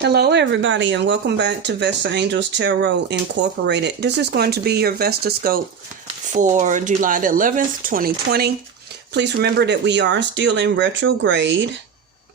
Hello, everybody, and welcome back to Vesta Angels Tarot Incorporated. This is going to be your Vestascope for July the 11th, 2020. Please remember that we are still in retrograde,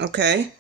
okay?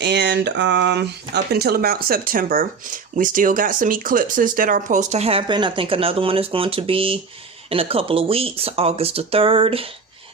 And up until about September, we still got some eclipses that are supposed to happen. I think another one is going to be in a couple of weeks, August the 3rd.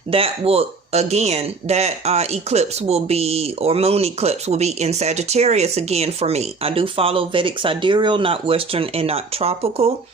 That will, again, that eclipse will be, or moon eclipse will be in Sagittarius again for me. I do follow Vedic Sidereal, not Western and not tropical.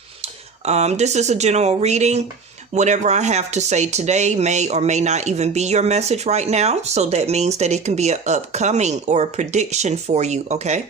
This is a general reading. Whatever I have to say today may or may not even be your message right now. So that means that it can be an upcoming or a prediction for you, okay?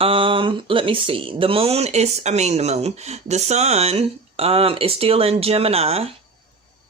Let me see. The sun is still in Gemini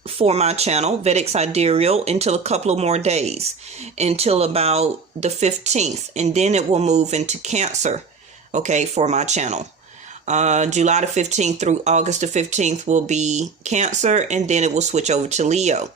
for my channel, Vedic Sidereal, until a couple of more days, until about the 15th, and then it will move into Cancer, okay, for my channel. July the 15th through August the 15th will be Cancer, and then it will switch over to Leo.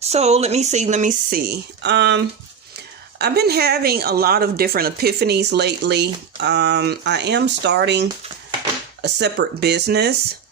So let me see. I've been having a lot of different epiphanies lately. I am starting a separate business.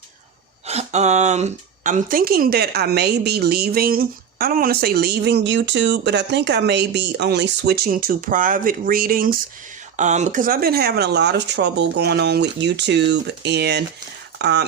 I'm thinking that I may be leaving. I don't want to say leaving YouTube, but I think I may be only switching to private readings because I've been having a lot of trouble going on with YouTube, and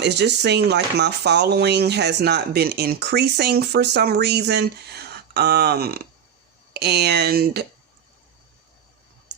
it just seemed like my following has not been increasing for some reason. And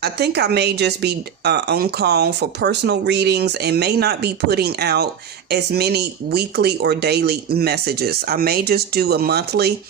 I think I may just be on call for personal readings and may not be putting out as many weekly or daily messages. I may just do a monthly,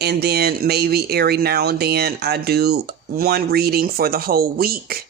and then maybe every now and then I do one reading for the whole week.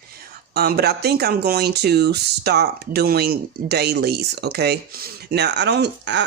But I think I'm going to stop doing dailies, okay? Now,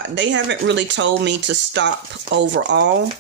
they haven't really told me to stop overall.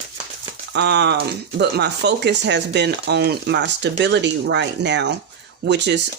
But my focus has been on my stability right now, which is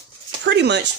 pretty much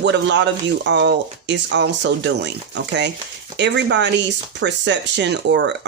what a lot of you all is also doing, okay? Everybody's perception or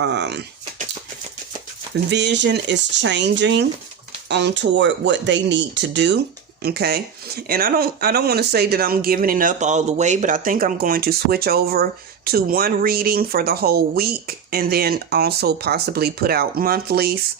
vision is changing on toward what they need to do, okay? And I don't want to say that I'm giving it up all the way, but I think I'm going to switch over to one reading for the whole week, and then also possibly put out monthlies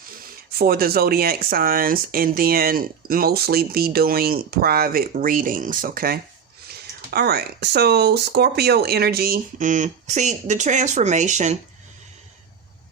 for the zodiac signs, and then mostly be doing private readings, okay? All right, so Scorpio energy. See, the transformation,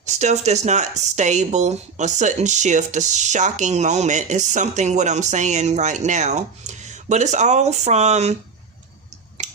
stuff that's not stable, a sudden shift, a shocking moment is something what I'm saying right now. But it's all from,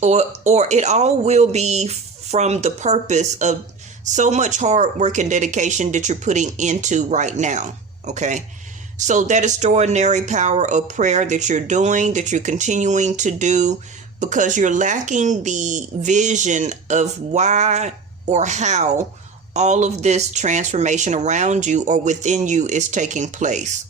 or it all will be from the purpose of so much hard work and dedication that you're putting into right now, okay? So that extraordinary power of prayer that you're doing, that you're continuing to do, because you're lacking the vision of why or how all of this transformation around you or within you is taking place,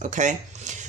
okay?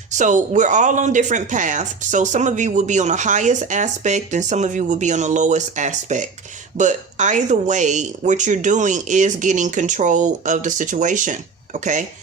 So we're all on different paths. So some of you will be on the highest aspect and some of you will be on the lowest aspect. But either way, what you're doing is getting control of the situation, okay?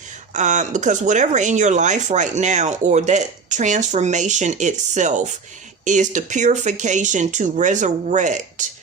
Because whatever in your life right now, or that transformation itself, is the purification to resurrect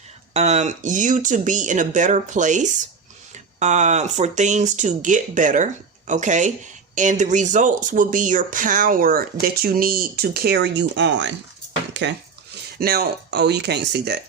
you to be in a better place, for things to get better, okay? And the results will be your power that you need to carry you on, okay? Now, oh, you can't see that.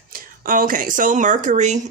Okay, so Mercury.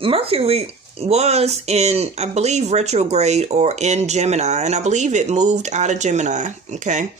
Mercury was in, I believe, retrograde or in Gemini, and I believe it moved out of Gemini, okay?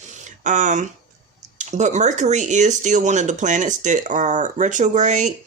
But Mercury is still one of the planets that are retrograde.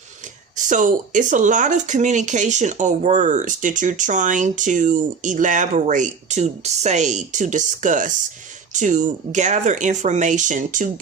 So it's a lot of communication or words that you're trying to elaborate, to say, to discuss, to gather information, to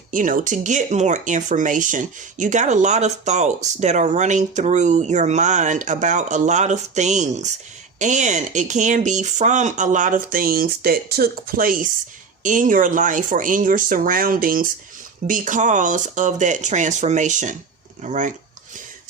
get more information. You got a lot of thoughts that are running through your mind about a lot of things. And it can be from a lot of things that took place in your life or in your surroundings because of that transformation. All right.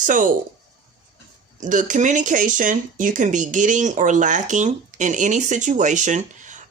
So the communication you can be getting or lacking in any situation.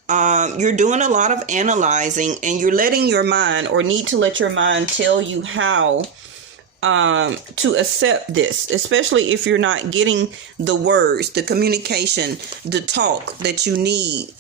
You're doing a lot of analyzing, and you're letting your mind, or need to let your mind tell you how to accept this, especially if you're not getting the words, the communication, the talk that you need.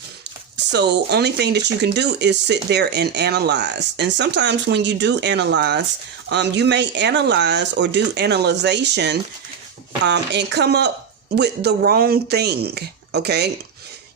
So only thing that you can do is sit there and analyze. And sometimes when you do analyze, you may analyze or do analyzation and come up with the wrong thing. Okay.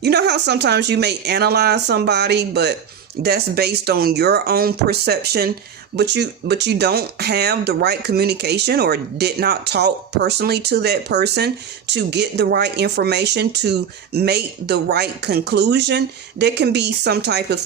You know how sometimes you may analyze somebody, but that's based on your own perception, but you don't have the right communication, or did not talk personally to that person to get the right information to make the right conclusion. There can be some type of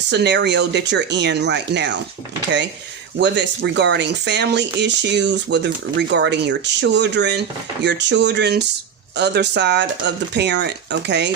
scenario that you're in right now. Okay. Whether it's regarding family issues, whether regarding your children, your children's other side of the parent. Okay.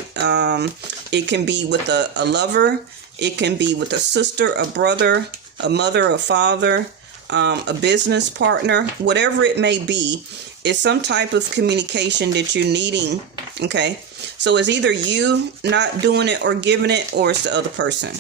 It can be with a lover. It can be with a sister, a brother, a mother, a father, a business partner, whatever it may be. It's some type of communication that you're needing. Okay. So it's either you not doing it or giving it, or it's the other person.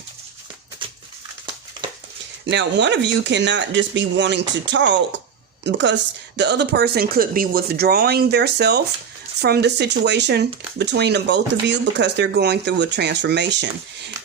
Now, one of you cannot just be wanting to talk, because the other person could be withdrawing theirself from the situation between the both of you, because they're going through a transformation.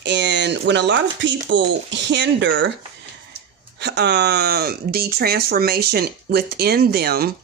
And when a lot of people hinder the transformation within them,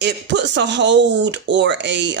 it puts a hold, or it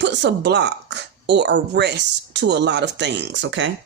puts a block or a rest to a lot of things. Okay.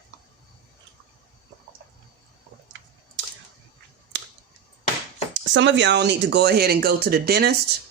Some of y'all need to go ahead and go to the dentist.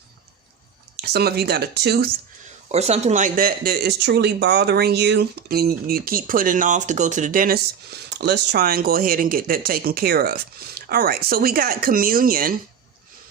Some of you got a tooth or something like that is truly bothering you, and you keep putting off to go to the dentist. Let's try and go ahead and get that taken care of. All right. So we got communion.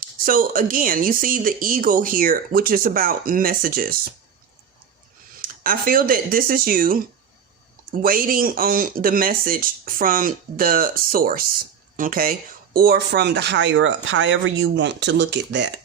So again, you see the eagle here, which is about messages. I feel that this is you waiting on the message from the source. Okay. Or from the higher up, however you want to look at that.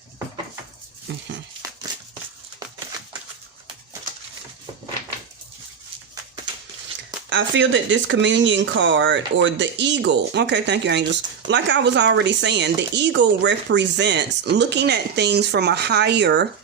I feel that this communion card, or the eagle, okay, thank you, angels. Like I was already saying, the eagle represents looking at things from a higher,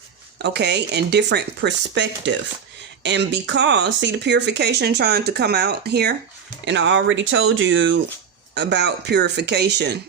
okay, and different perspective. And because, see the purification trying to come out here, and I already told you about purification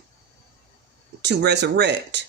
to resurrect.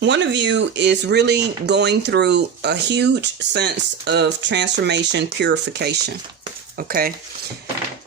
One of you is really going through a huge sense of transformation, purification. Okay.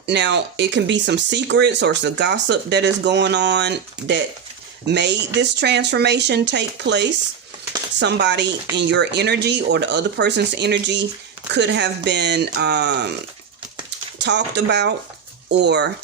Now, it can be some secrets or some gossip that is going on that made this transformation take place. Somebody in your energy or the other person's energy could have been talked about, or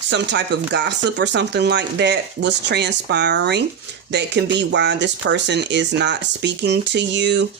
some type of gossip or something like that was transpiring. That can be why this person is not speaking to you.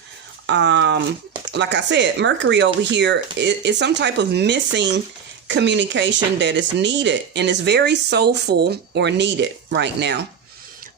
Like I said, Mercury over here is some type of missing communication that is needed, and is very soulful or needed right now.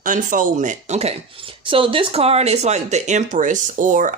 Unfoldment. Okay. So this card is like the Empress, or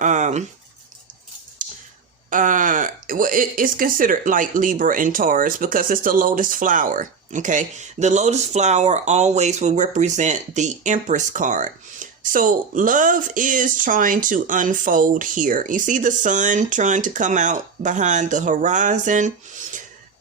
it's considered like Libra and Taurus, because it's the lotus flower. Okay. The lotus flower always will represent the Empress card. So love is trying to unfold here. You see the sun trying to come out behind the horizon.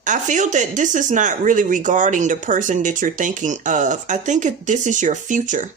I feel that this is not really regarding the person that you're thinking of. I think this is your future.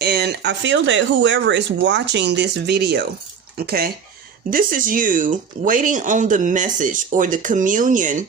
And I feel that whoever is watching this video, okay, this is you waiting on the message or the communion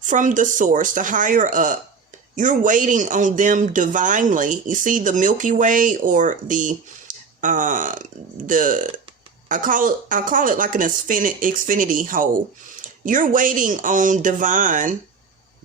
from the source, the higher up. You're waiting on them divinely. You see the Milky Way, or I'll call it like an infinity hole. You're waiting on divine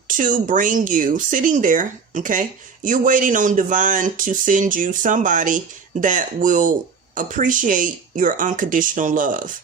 to bring you, sitting there, okay? You're waiting on divine to send you somebody that will appreciate your unconditional love.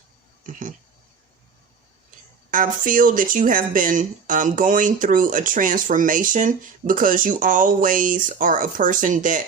I feel that you have been going through a transformation, because you always are a person that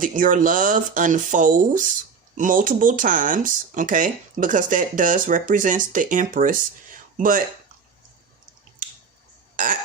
Your love unfolds multiple times, okay, because that does represent the Empress. But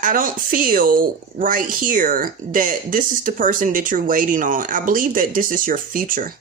I don't feel right here that this is the person that you're waiting on. I believe that this is your future.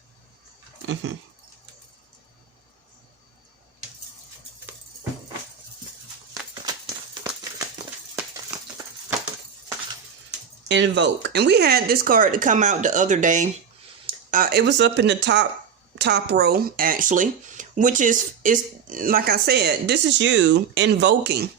Invoke. And we had this card to come out the other day. It was up in the top row, actually, which is like I said, this is you invoking.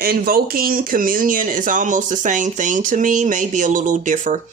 Invoking, communion is almost the same thing to me, maybe a little different.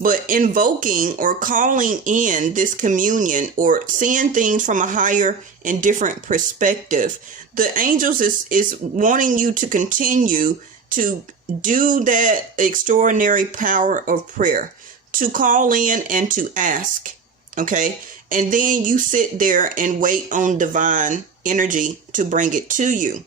But invoking or calling in this communion or seeing things from a higher and different perspective. The angels is wanting you to continue to do that extraordinary power of prayer, to call in and to ask, okay? And then you sit there and wait on divine energy to bring it to you.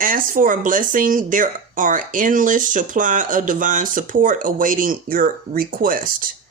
Ask for a blessing. There are endless supply of divine support awaiting your request.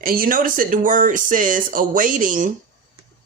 And you notice that the word says awaiting.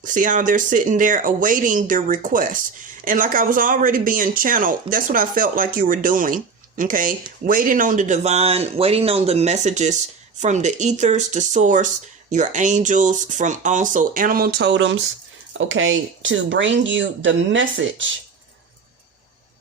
See how they're sitting there awaiting the request. And like I was already being channeled, that's what I felt like you were doing. Okay. Waiting on the divine, waiting on the messages from the ethers, the source, your angels, from also animal totems. Okay. To bring you the message.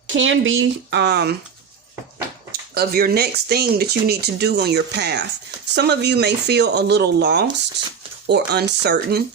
Can be of your next thing that you need to do on your path. Some of you may feel a little lost or uncertain.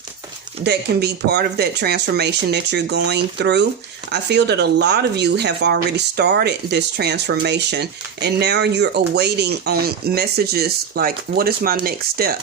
That can be part of that transformation that you're going through. I feel that a lot of you have already started this transformation, and now you're awaiting on messages like, what is my next step?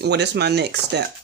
What is my next step?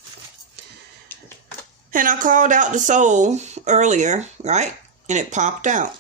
And I called out the soul earlier, right? And it popped out.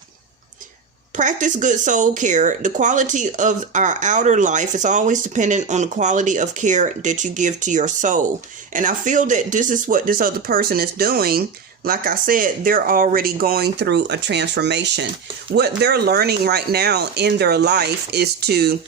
Practice good soul care. The quality of our outer life is always dependent on the quality of care that you give to your soul. And I feel that this is what this other person is doing. Like I said, they're already going through a transformation. What they're learning right now in their life is to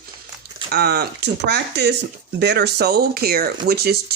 practice better soul care, which is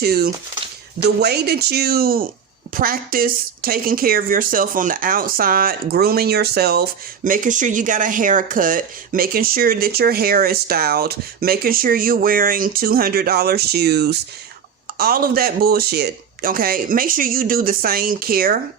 the way that you practice taking care of yourself on the outside, grooming yourself, making sure you got a haircut, making sure that your hair is styled, making sure you're wearing $200 shoes, all of that bullshit. Okay, make sure you do the same care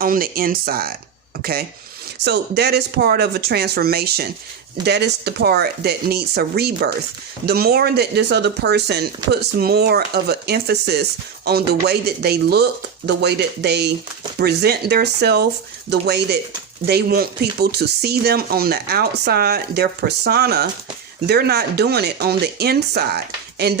on the inside. Okay, so that is part of a transformation. That is the part that needs a rebirth. The more that this other person puts more of an emphasis on the way that they look, the way that they present themselves, the way that they want people to see them on the outside, their persona, they're not doing it on the inside. And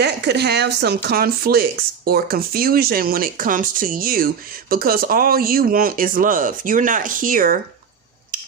that could have some conflicts or confusion when it comes to you, because all you want is love. You're not here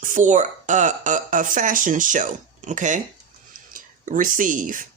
for a fashion show. Okay. Receive.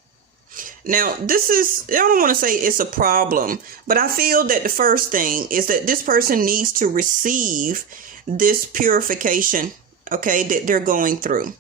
Now, this is, I don't want to say it's a problem, but I feel that the first thing is that this person needs to receive this purification, okay, that they're going through.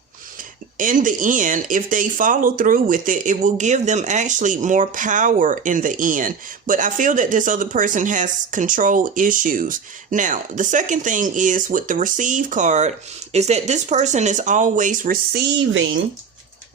In the end, if they follow through with it, it will give them actually more power in the end. But I feel that this other person has control issues. Now, the second thing is with the receive card is that this person is always receiving,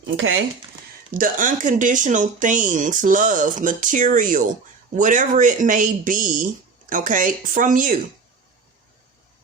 okay, the unconditional things, love, material, whatever it may be, okay, from you.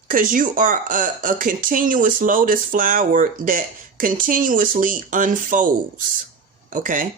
Because you are a continuous lotus flower that continuously unfolds, okay?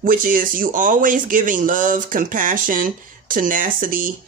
Which is you always giving love, compassion, tenacity.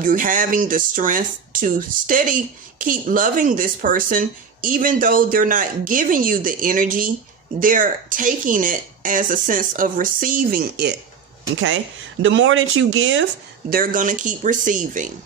You're having the strength to steady keep loving this person, even though they're not giving you the energy. They're taking it as a sense of receiving it, okay? The more that you give, they're going to keep receiving.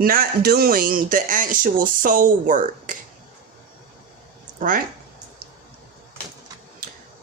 Not doing the actual soul work, right?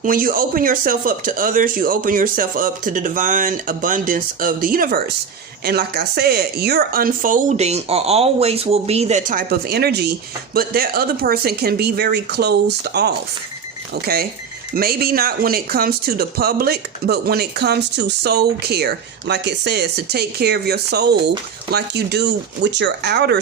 When you open yourself up to others, you open yourself up to the divine abundance of the universe. And like I said, you're unfolding, or always will be, that type of energy, but that other person can be very closed off. Okay? Maybe not when it comes to the public, but when it comes to soul care, like it says, to take care of your soul like you do with your outer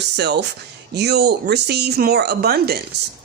self, you'll receive more abundance.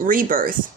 Rebirth.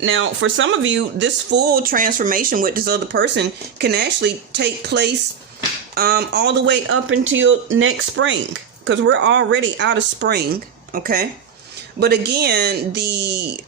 Now, for some of you, this full transformation with this other person can actually take place all the way up until next spring, because we're already out of spring. Okay? But again, the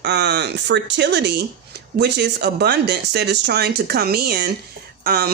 fertility, which is abundance, that is trying to come in,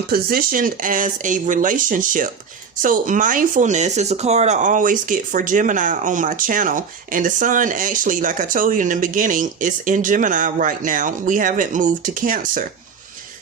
positioned as a relationship. So mindfulness is a card I always get for Gemini on my channel. And the sun actually, like I told you in the beginning, is in Gemini right now. We haven't moved to Cancer.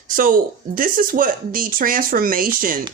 So this is what the transformation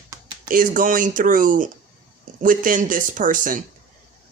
is going through within this person.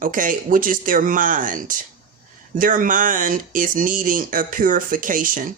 Okay, which is their mind. Their mind is needing a purification,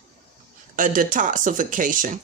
a detoxification.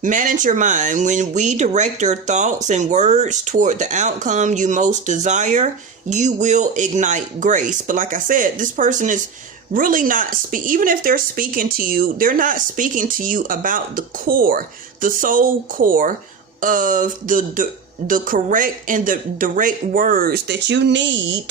Manage your mind. When we direct your thoughts and words toward the outcome you most desire, you will ignite grace. But like I said, this person is really not even if they're speaking to you, they're not speaking to you about the core, the soul core of the correct and the direct words that you need.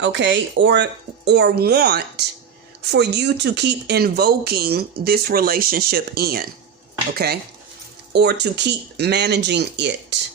Okay, or want for you to keep invoking this relationship in, okay, or to keep managing it.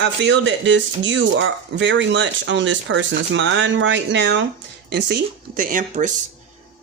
I feel that you are very much on this person's mind right now. And see, the Empress.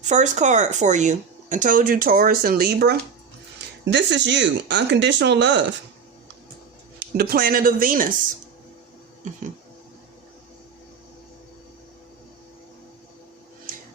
First card for you. I told you, Taurus and Libra. This is you, unconditional love. The planet of Venus.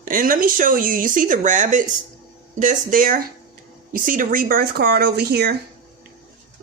And let me show you. You see the rabbits that's there? You see the rebirth card over here?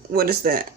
What is that?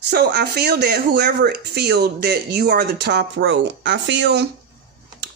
So I feel that whoever feel that you are the top row, I feel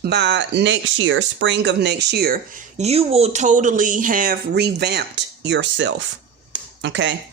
by next year, spring of next year, you will totally have revamped yourself. Okay?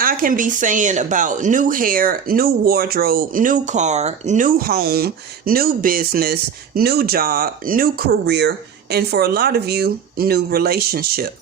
I can be saying about new hair, new wardrobe, new car, new home, new business, new job, new career, and for a lot of you, new relationship.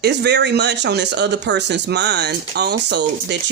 It's very much on this other person's mind also that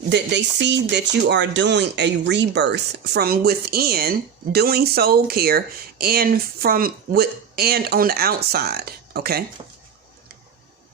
they see that you are doing a rebirth from within, doing soul care, and on the outside. Okay.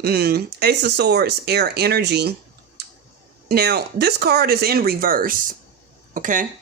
Ace of Swords, air energy. Now, this card is in reverse. Okay.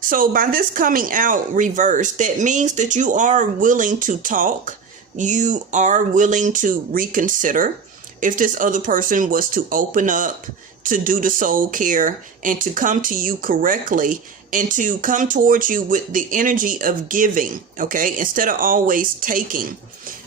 So by this coming out reverse, that means that you are willing to talk. You are willing to reconsider if this other person was to open up, to do the soul care, and to come to you correctly, and to come towards you with the energy of giving. Okay. Instead of always taking,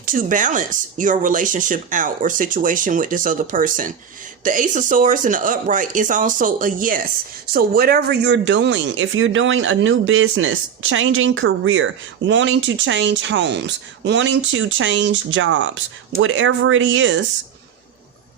to balance your relationship out or situation with this other person. The Ace of Swords in the upright is also a yes. So whatever you're doing, if you're doing a new business, changing career, wanting to change homes, wanting to change jobs, whatever it is,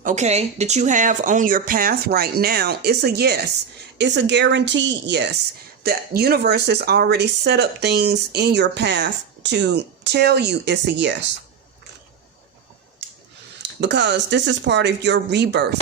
okay, that you have on your path right now, it's a yes. It's a guaranteed yes. The universe has already set up things in your path to tell you it's a yes. Because this is part of your rebirth.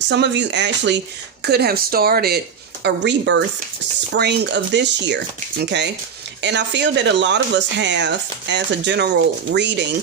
Some of you actually could have started a rebirth spring of this year. Okay. And I feel that a lot of us have as a general reading,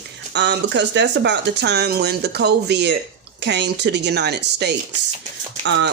because that's about the time when the COVID came to the United States,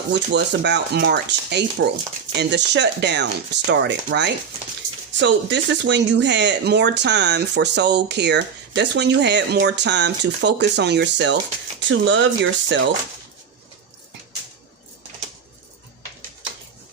which was about March, April, and the shutdown started, right? So this is when you had more time for soul care. That's when you had more time to focus on yourself, to love yourself,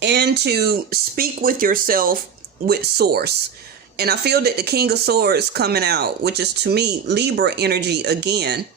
and to speak with yourself with source. And I feel that the King of Swords coming out, which is to me Libra energy again,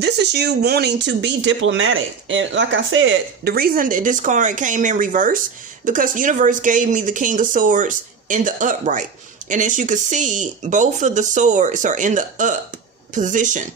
this is you wanting to be diplomatic. And like I said, the reason that this card came in reverse, because the universe gave me the King of Swords in the upright. And as you can see, both of the swords are in the up position.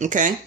Okay?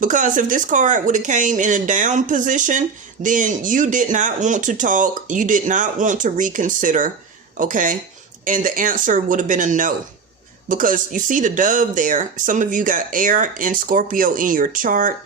Because if this card would have came in a down position, then you did not want to talk. You did not want to reconsider. Okay? And the answer would have been a no. Because you see the dove there. Some of you got air and Scorpio in your chart.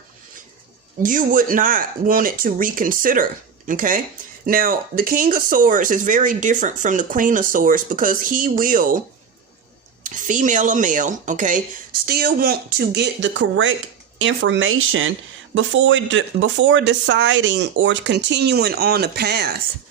You would not want it to reconsider. Okay? Now, the King of Swords is very different from the Queen of Swords because he will, female or male, okay, still want to get the correct information before deciding or continuing on the path.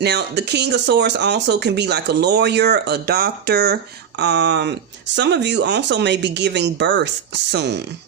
Now, the King of Swords also can be like a lawyer, a doctor. Some of you also may be giving birth soon.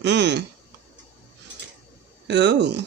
Oh.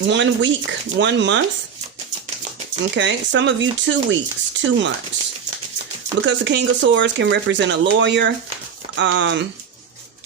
1 week, 1 month. Okay. Some of you 2 weeks, 2 months. Because the King of Swords can represent a lawyer.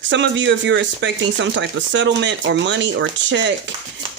Some of you, if you're expecting some type of settlement or money or check,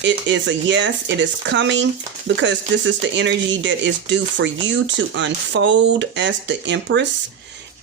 it is a yes. It is coming because this is the energy that is due for you to unfold as the Empress.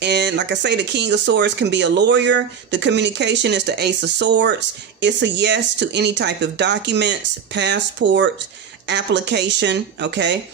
And like I say, the King of Swords can be a lawyer. The communication is the Ace of Swords. It's a yes to any type of documents, passport, application, okay,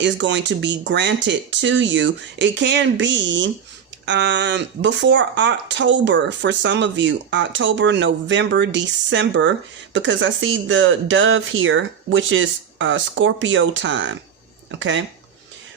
is going to be granted to you. It can be before October for some of you, October, November, December, because I see the dove here, which is Scorpio time, okay?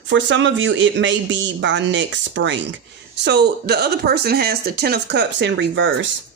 For some of you, it may be by next spring. So the other person has the Ten of Cups in reverse.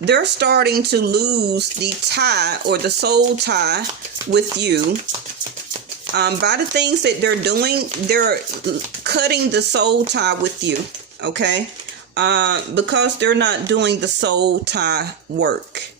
They're starting to lose the tie or the soul tie with you. By the things that they're doing, they're cutting the soul tie with you, okay? Because they're not doing the soul tie work.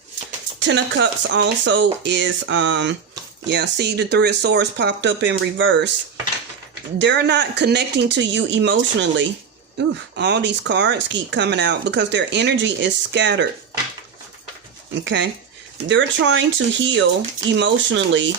Ten of Cups also is, see the Three of Swords popped up in reverse. They're not connecting to you emotionally. Ooh, all these cards keep coming out because their energy is scattered, okay? They're trying to heal emotionally.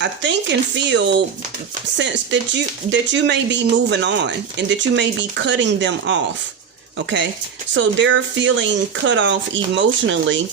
I think and feel sense that you may be moving on and that you may be cutting them off. Okay, so they're feeling cut off emotionally,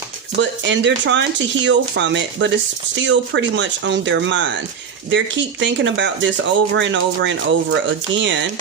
and they're trying to heal from it, but it's still pretty much on their mind. They keep thinking about this over and over and over again.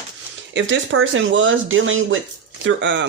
If this person was dealing with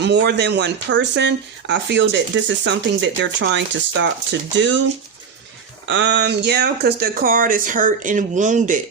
more than one person, I feel that this is something that they're trying to stop to do. Because the card is hurt and wounded.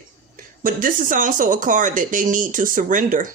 But this is also a card that they need to surrender.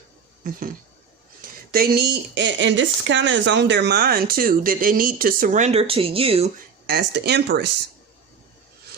They need, and this kind of is on their mind too, that they need to surrender to you as the Empress.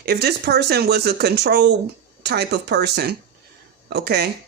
If this person was a control type of person, okay,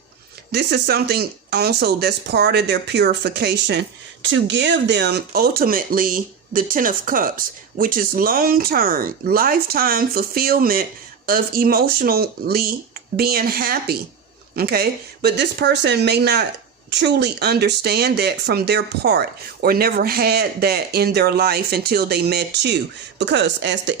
this is something also that's part of their purification to give them ultimately the Ten of Cups, which is long-term, lifetime fulfillment of emotionally being happy, okay? But this person may not truly understand that from their part or never had that in their life until they met you, because as the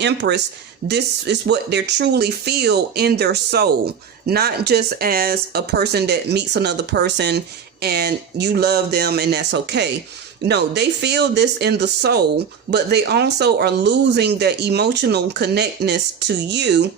Empress, this is what they truly feel in their soul, not just as a person that meets another person and you love them and that's okay. No, they feel this in the soul, but they also are losing their emotional connectedness to you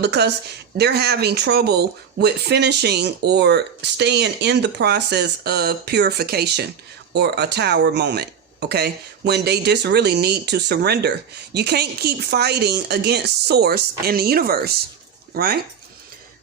because they're having trouble with finishing or staying in the process of purification or a tower moment. Okay, when they just really need to surrender. You can't keep fighting against source and the universe, right?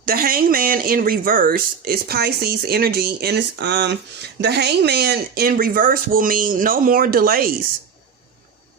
The Hangman in reverse is Pisces energy, and it's the Hangman in reverse will mean no more delays.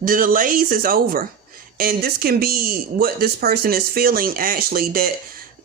The delays is over, and this can be what this person is feeling actually, that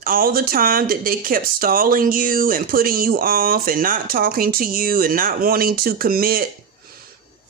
all the time that they kept stalling you and putting you off and not talking to you and not wanting to commit.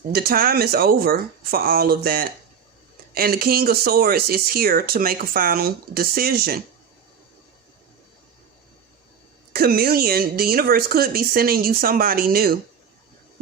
The time is over for all of that. And the King of Swords is here to make a final decision. Communion, the universe could be sending you somebody new.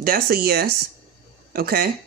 That's a yes. Okay.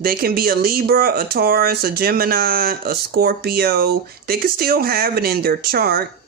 They can be a Libra, a Taurus, a Gemini, a Scorpio. They could still have it in their chart.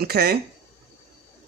Okay.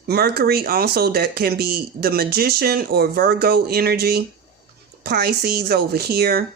Mercury also, that can be the Magician or Virgo energy. Pisces over here.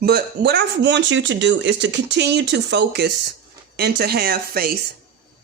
But what I want you to do is to continue to focus and to have faith.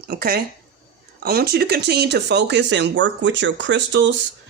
Okay. I want you to continue to focus and work with your crystals.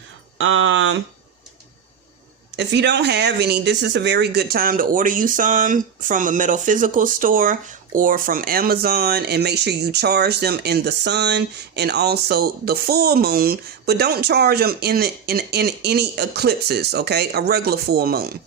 If you don't have any, this is a very good time to order you some from a metaphysical store or from Amazon, and make sure you charge them in the sun and also the full moon, but don't charge them in any eclipses, okay? A regular full moon.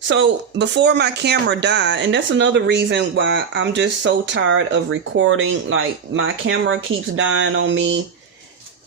So before my camera died, and that's another reason why I'm just so tired of recording. Like, my camera keeps dying on me,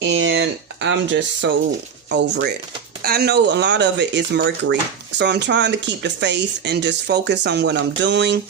and I'm just so over it. I know a lot of it is Mercury, so I'm trying to keep the faith and just focus on what I'm doing.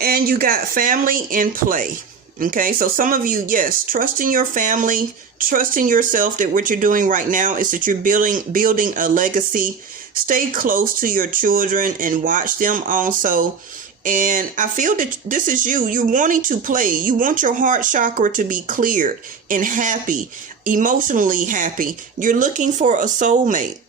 And you got family in play. Okay, so some of you, yes, trust in your family, trust in yourself that what you're doing right now is that you're building a legacy. Stay close to your children and watch them also. And I feel that this is you. You're wanting to play. You want your heart chakra to be cleared and happy, emotionally happy. You're looking for a soulmate.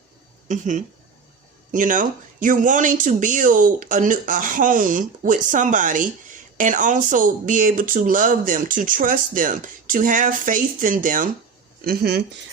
You know, you're wanting to build a home with somebody and also be able to love them, to trust them, to have faith in them.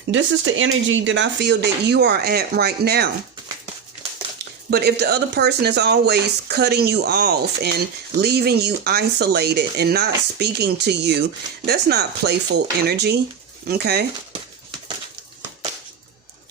This is the energy that I feel that you are at right now. But if the other person is always cutting you off and leaving you isolated and not speaking to you, that's not playful energy, okay?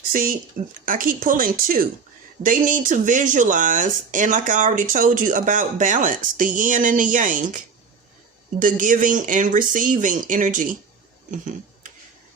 See, I keep pulling 2. They need to visualize, and like I already told you about balance, the yin and the yang, the giving and receiving energy.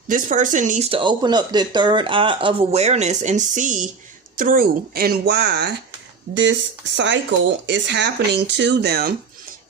This person needs to open up their third eye of awareness and see through and why this cycle is happening to them.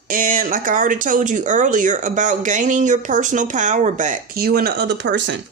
And like I already told you earlier about gaining your personal power back, you and the other person.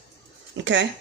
Okay,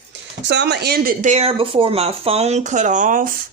so I'm gonna end it there before my phone cut off.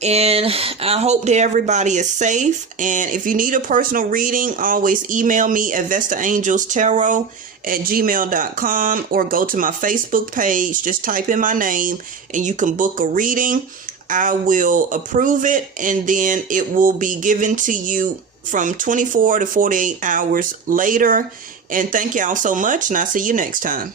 And I hope that everybody is safe. And if you need a personal reading, always email me at VestaAngelsTarot@gmail.com or go to my Facebook page. Just type in my name and you can book a reading. I will approve it, and then it will be given to you from 24 to 48 hours later. And thank y'all so much, and I'll see you next time.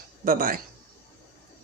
Bye-bye.